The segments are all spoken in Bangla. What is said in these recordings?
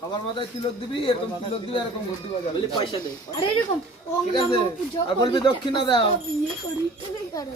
সবার মাথায় তিলক দিবি, এরকম তিলক দিবি, এরকম ঘুরতে বাজাবি। বলি পয়সা দে। আরে এরকম ওম ঠিক আছে? নমো পূজা আর বলবি দক্ষিণা দাও। বিয়ে করি তুমি করো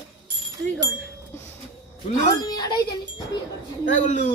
তুই কর গুল্লু, আর তুমি আড়াই জানিস না বিয়ে করছিস এই গুল্লু,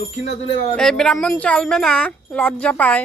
দক্ষিণা তুলে বাবা। এই ব্রাহ্মণ চলবে না, লজ্জা পায়।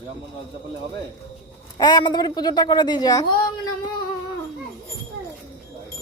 ব্রাহ্মণ লজ্জা পেলে হবে? এই আমাদের বাড়ি পুজোটা করে দিয়ে যা। ওম নমো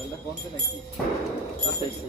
এটা কোনতে নাকি? আচ্ছা আচ্ছা।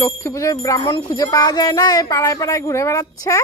লক্ষ্মী পুজোয় ব্রাহ্মণ খুঁজে পাওয়া যায় না, এই পাড়ায় পাড়ায় ঘুরে বেড়াচ্ছে।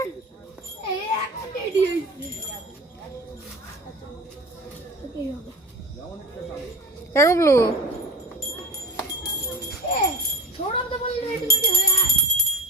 এই এখন রেডি হইছে ওকে হবে এগুলো এ সৌরভ তো বললি রেডি হয়ে আয়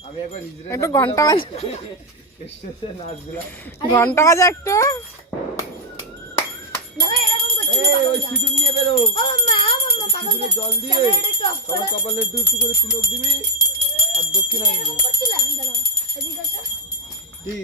আমি একবার হিজড়ে একটু ঘন্টা বাজে, স্টেজে নাচ দিলাম। ঘন্টা বাজে একটু। দাদা এরকম করছিস এই ওই সিঁদুর নিয়ে বেরো। ও মাম্মা পাগল সিঁদুরে জল দিয়ে ক্যামেরাটা একটু অফ সবার করে কপালে একটু একটু করে তিলক দিবি আর দক্ষিণা দিবি। এরকম করছিলাম দাদা এদিকে আসো কি